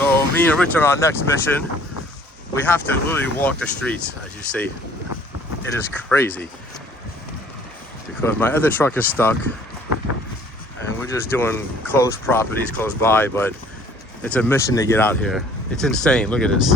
So me and Rich on our next mission. We have to literally walk the streets, as you see. It is crazy. Because my other truck is stuck. And we're just doing close properties close by, but it's a mission to get out here. It's insane. Look at this.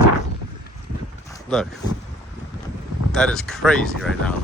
Look. That is crazy right now.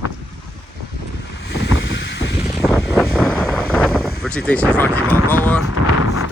Richie thinks he's Rocky Balboa.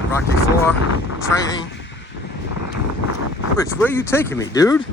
Rocky 4. Training. Rich, where are you taking me, dude?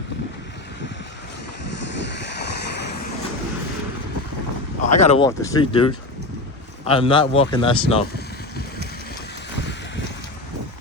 Oh, I gotta walk the street, dude. I'm not walking that snow.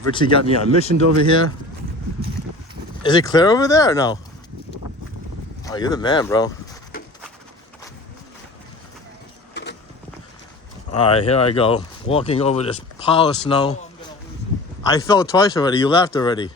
Richie got me on missions over here. Is it clear over there or no? Oh, you're the man, bro. All right, here I go. Walking over this pile of snow. I fell twice already. You laughed already.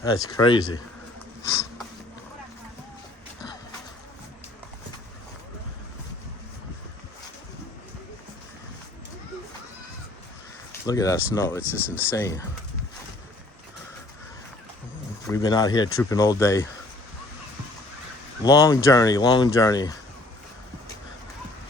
That's crazy. Look at that snow. It's just insane. We've been out here trooping all day. Long journey, long journey.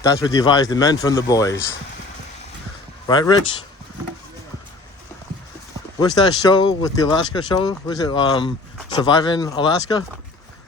That's what divides the men from the boys. Right, Rich? What's that show with the Alaska show? Was it Surviving Alaska?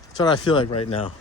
That's what I feel like right now.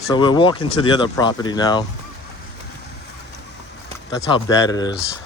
So we're walking to the other property now. That's how bad it is.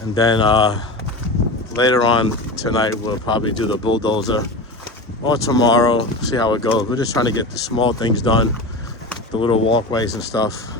And then later on tonight, we'll probably do the bulldozer, or tomorrow, see how it goes. We're just trying to get the small things done, the little walkways and stuff.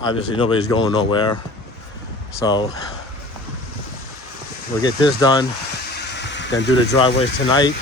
Obviously, nobody's going nowhere. So we'll get this done, then do the driveways tonight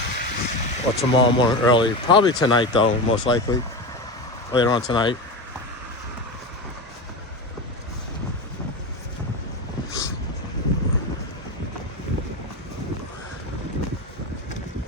or tomorrow morning early. Probably tonight, though, most likely. Later on tonight.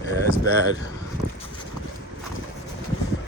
Yeah, it's bad.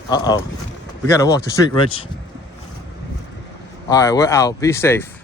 Uh-oh. We gotta walk the street, Rich. All right, we're out. Be safe.